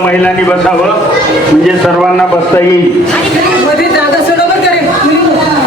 महिलांनी बसावं म्हणजे सर्वांना बसता येईल.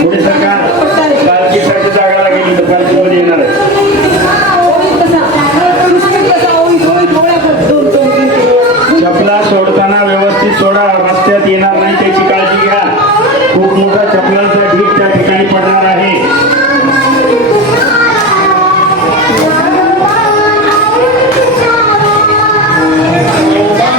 पुढे सरकार पालखीसाठी जागा लागेल तर पालखीमध्ये येणार आहे. चपला सोडताना व्यवस्थित सोडा, रस्त्यात येणार नाही त्याची काळजी घ्या. खूप मोठा चपलांचा ढीग त्या ठिकाणी पडणार आहे.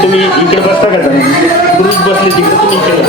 तुम्ही इकडे बसता का? पुरुष बसले तिकडे, तुम्ही इकडे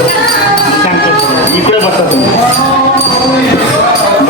सांगतो इकडे बसा. तुम्ही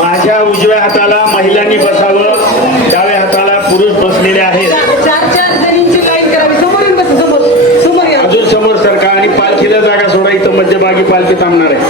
माझ्या उजव्या हाताला महिलांनी बसावं, डाव्या हाताला पुरुष बसलेले आहेत. अजून समोर सरका आणि पालखीला जागा सोडा. इथं मध्यभागी पालखी थांबणार आहे.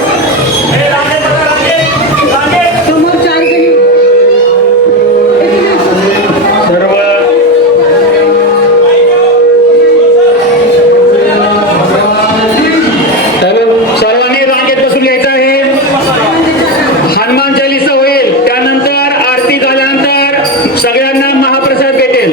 सगळ्यांना महाप्रसाद भेटेल.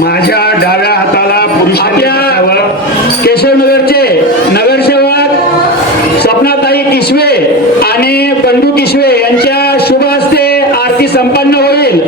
माझ्या डाव्या हाताला पुरुषाच्या केशवनगरचे नगरसेवक स्वप्नाताई किशवे आणि बंधू किशवे यांच्या शुभ हस्ते आरती संपन्न होईल.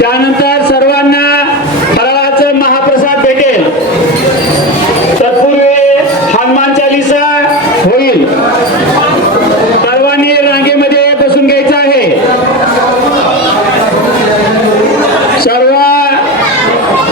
त्यानंतर सर्वांना फराळाचं महाप्रसाद भेटेल. तत्पूर्वी हनुमान चालीसा होईल. सर्वांनी रांगेमध्ये बसून घ्यायचं आहे. सर्व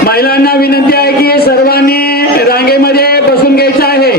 महिलांना विनंती आहे की सर्वांनी रांगेमध्ये बसून घ्यायचं आहे.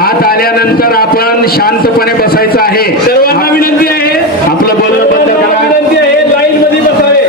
आत आल्यानंतर आपण शांतपणे बसायचं आहे. सर्वांना विनंती आहे आपलं बोलणं बंद करा. विनंती आहे लाईन मध्ये बसावे.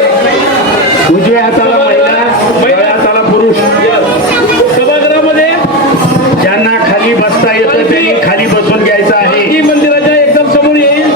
उजव्या हाताला महिला हाताला पुरुष. सभागृहामध्ये ज्यांना खाली बसता येतं त्यांनी खाली बसून घ्यायचं आहे. मंदिराच्या एकदम समोर येईल.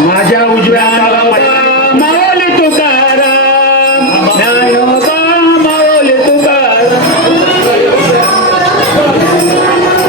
माझ्या उजव्या हाताला माऊली तुकाराम, माऊली तुकाराम.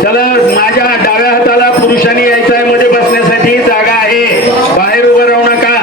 चला, माझ्या डाव्या हाताला पुरुषांनी यायचं आहे. मध्ये बसण्यासाठी जागा आहे. बाहेर उभं राहू नका.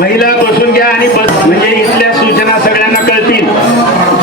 महिला बसून घ्या आणि बस म्हणजे इथल्या सूचना सगळ्यांना कळतील.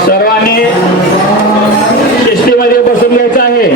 सर्वांनी शिस्तीमध्ये बसून घ्यायचं आहे.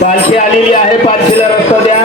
पालखी आलेली आहे. पालखीला रस्ता द्या.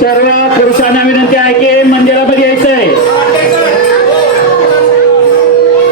सर्व पुरुषांना विनंती आहे की मंदिरामध्ये यायचंय.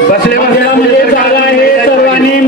बसल्या बसल्यामध्ये जागा आहे. सर्वांनी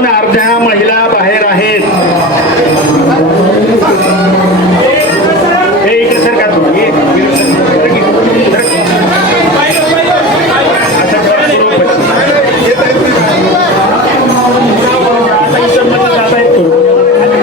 अजून अर्ध्या महिला बाहेर आहेत. हे इकडे सर का तुम्ही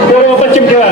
पूर्व पश्चिम ठेवा.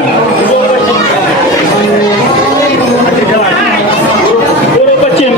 पूर्व पश्चिम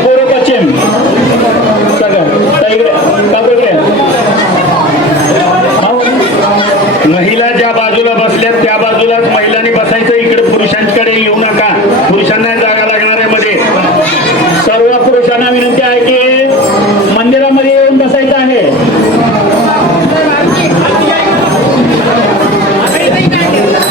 महिला ज्या बाजूला बसल्यात त्या बाजूलाच महिलांनी बसायचं. इकडे पुरुषांकडे येऊ नका. पुरुषांना जागा लागणार आहे मध्ये. सर्व पुरुषांना विनंती आहे की मंदिरामध्ये येऊन बसायचं आहे.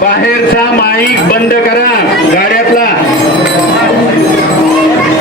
बाहेरचा माईक बंद करा. गाड्यातला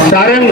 सारंग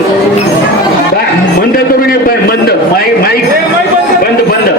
बंद करून येत आहे. बंद माईक बंद.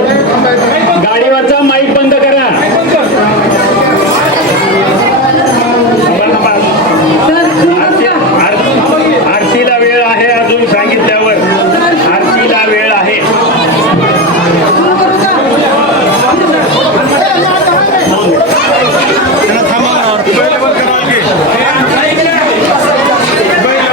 गाडीवरचा माईक बंद करा. आरतीला वेळ आहे. अजून सांगितल्यावर आरतीला वेळ आहे.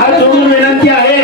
हात जोडून विनंती आहे,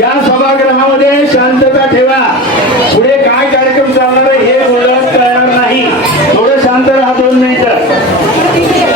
या सभागृहामध्ये शांतता ठेवा. पुढे काय कार्यक्रम चालणार आहे हे बोलत तयार नाही. थोडं शांत राहा. 2 मिनिटं.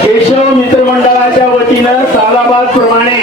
केशव मित्र मंडळाच्या वतीनं सालाबाद प्रमाणे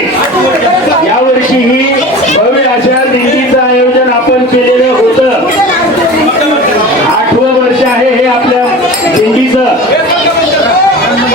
यावर्षीही भव्य अशा दिंडीचं आयोजन आपण केलेलं होतं. 8वं वर्ष आहे हे आपल्या दिंडीचं.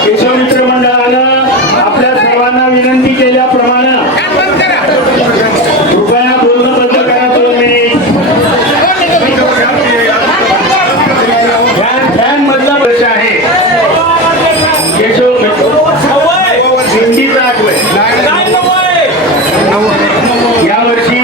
केशव मित्र मंडळानं आपल्या सर्वांना विनंती केल्याप्रमाणे कृपया बोलणं बंद करा. 2 मिनिट. फॅन मधला वर्ष आहे केशव दिंडीचा 8वं. यावर्षी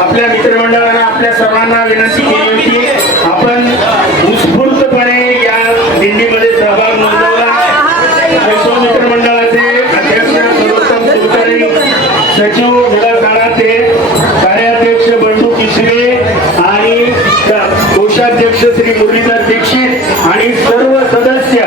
आपल्या मित्रमंडळानं आपल्या सर्वांना विनंती केली होती, आपण उत्स्फूर्तपणे या दिंडीमध्ये सहभाग नोंदवला. केशव मित्रमंडळाचे अध्यक्ष सर्वोत्तम कुलकर्णी, सचिव विलास आराते, कार्याध्यक्ष बंडू किसरे आणि कोषाध्यक्ष श्री मुरलीधर दीक्षित आणि सर्व सदस्य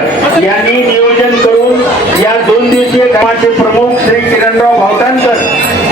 यांनी नियोजन करून या 2 दिवसीय कामाचे प्रमुख श्री किरणराव भावतांकर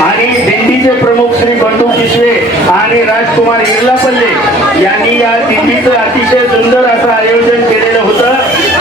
आणि दिंडीचे प्रमुख श्री बंडू किसवे आणि राजकुमार इर्लापल्ले यांनी या दिंडीचं अतिशय सुंदर असं आयोजन केलेलं होतं.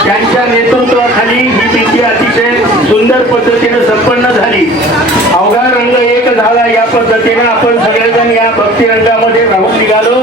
त्यांच्या नेतृत्वाखाली ही दिंडी अतिशय सुंदर पद्धतीने संपन्न झाली. अवघा रंग एक झाला. या पद्धतीने आपण सगळेजण या भक्ती रंगामध्ये राहून निघालो.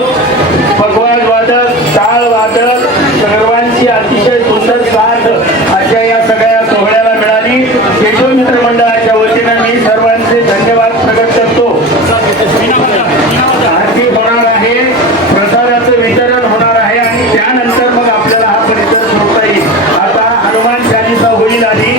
भगवान वादक, टाळ वादक सर्वांची अतिशय सुंदर साथ अशा या सगळ्या सोहळ्याला मिळाली. केशव मित्र मंडळाच्या वतीनं मी सर्वांचे धन्यवाद प्रकट करतो. आरती होणार आहे, प्रसादाचं वितरण होणार आहे आणि त्यानंतर मग आपल्याला हा परिसर सोडता येईल. आता हनुमान चालीसा होईल आणि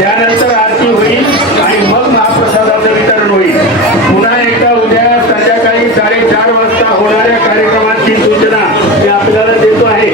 त्यानंतर आरती होईल आणि मग महाप्रसादाचं वितरण होईल. पुन्हा एकदा उद्या संध्याकाळी 4:30 वाजता होणाऱ्या कार्यक्रमाची सूचना मी आपल्याला देतो आहे.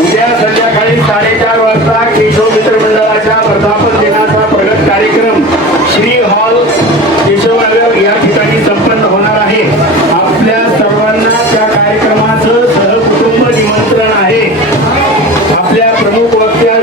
उद्या संध्याकाळी 4:30 वाजता केशव मित्र मंडळाच्या वर्धापन दिनाचा प्रगत कार्यक्रम श्री हॉल केशवनगर या ठिकाणी संपन्न होणार आहे. आपल्या सर्वांना त्या कार्यक्रमाचं सहकुटुंब निमंत्रण आहे. आपल्या प्रमुख वक्त्या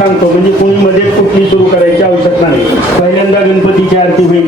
सांगतो, म्हणजे कोणी मध्ये कुठली सुरू करायची आवश्यकता नाही. पहिल्यांदा गणपतीची आरती होईल,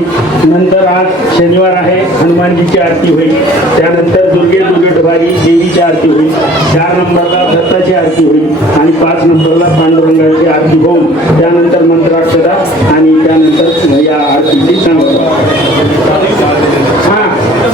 नंतर आज शनिवार आहे हनुमानजीची आरती होईल, त्यानंतर दुर्गे दुर्गेटभारी देवीची आरती होईल, 4 नंबरला दत्ताची आरती होईल आणि 5 नंबरला पांडुरंगाची आरती होऊन त्यानंतर मंत्राक्षरा आणि त्यानंतर या आरतीची सांगतो.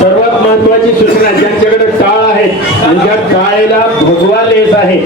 सर्वात महत्वाची सूचना, ज्यांच्याकडे टाळ आहेत आणि ज्या टाळेला भगवा लेस आहे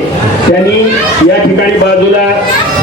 त्यांनी या ठिकाणी बाजूला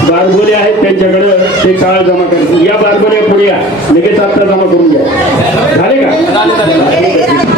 बारबोले आहेत, त्यांच्याकडे ते टाळ जमा करतील. या बारबोल्या पुढे या, लगेच आता जमा करून घ्या. झाले का?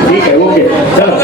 ठीक आहे, ओके. चला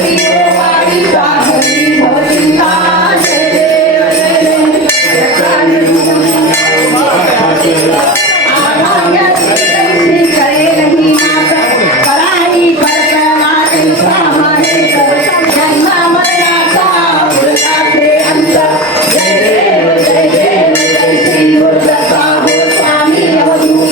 Hare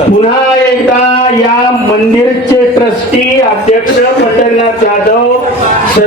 पुन्हा एकदा या मंदिरचे ट्रस्टी अध्यक्ष पंढरीनाथ जाधव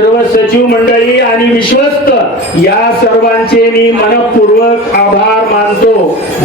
मंडळी आणि विश्वस्त या सर्वांचे मी मनपूर्वक आभार मानतो.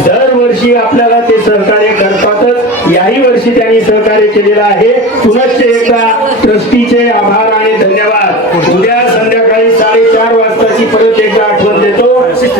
दरवर्षी आपल्याला ते सहकार्य करतातच, याही वर्षी त्यांनी सहकार्य केलेलं आहे. पुनश्च एकदा ट्रस्टीचे आभार आणि धन्यवाद. उद्या संध्याकाळी 4:30 वाजताची परत एकदा आठवण देतो.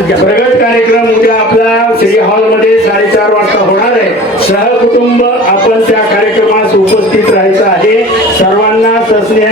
प्रगत कार्यक्रम उद्या आपला सिटी हॉलमध्ये 4:30 वाजता होणार आहे. सहकुटुंब आपण त्या कार्यक्रमास उपस्थित राहायचं आहे. सर्वांना सस्नेह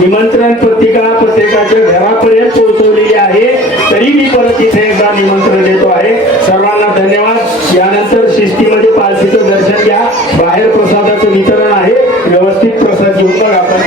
निमंत्रण पत्रिका प्रत्येकाच्या घरापर्यंत पोहोचवलेली आहे. तरी मी परत इथे एकदा निमंत्रण देतो आहे. सर्वांना धन्यवाद. यानंतर शिस्तीमध्ये पालखीचं दर्शन घ्या. बाहेर प्रसादाचं वितरण आहे. व्यवस्थित प्रसाद घेऊन बघा. आपण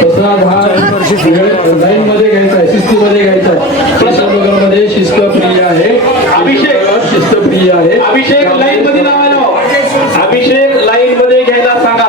प्रसाद हा लाईन मध्ये घ्यायचा आहे, शिस्तीमध्ये घ्यायचा आहे. प्रसादमध्ये शिस्तप्रिय आहे. अभिषेक शिस्तप्रिय आहे. अभिषेक लाईन मध्ये लावायला. अभिषेक लाईन मध्ये घ्यायला सांगा.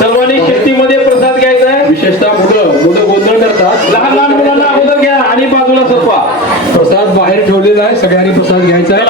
सर्वांनी शिस्तीमध्ये प्रसाद घ्यायचा आहे. विशेषतः मुलं गोंधळ करतात. लहान मुलांना अगोदर घ्या आणि बाजूला सरकवा. प्रसाद बाहेर ठेवलेला आहे. सगळ्यांनी प्रसाद घ्यायचा आहे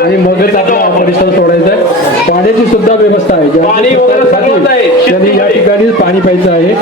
आणि मगच आपला परिसर सोडायचा आहे. पाण्याची सुद्धा व्यवस्था आहे. पाणी वगैरे सगळं आहे. त्यांनी या ठिकाणी पाणी प्यायचं आहे.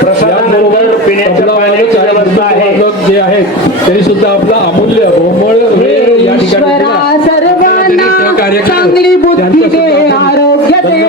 प्रसादाबरोबर पिण्याच्या पाण्याची व्यवस्था आहे. जे आहेत त्यांनी सुद्धा आपला अमूल्य बहुमूल्य वेळ या ठिकाणी सहकार्य चांगली बुद्धी दे, आरोग्य दे,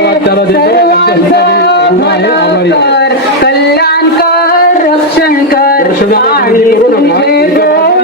कल्याण कर, रक्षण कर आणि तुझे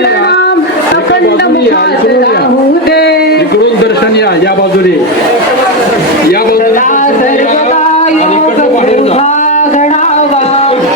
नाम अखंड मुखात राहू दे. इकडून दर्शन या बाजूने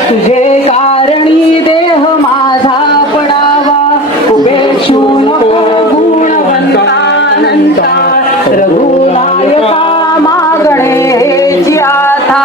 तुझे कारणी देह माझा पडावा. उपेक्षू नको गुणवंतानंता, रघुनायका मागणे हेची आथा.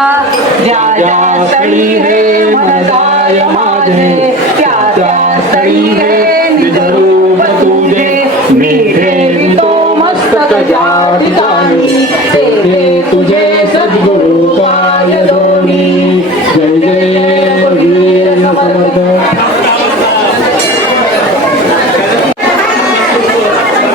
ज्या ज्या स्थळी हे मन जाय माझे, त्या त्या स्थळी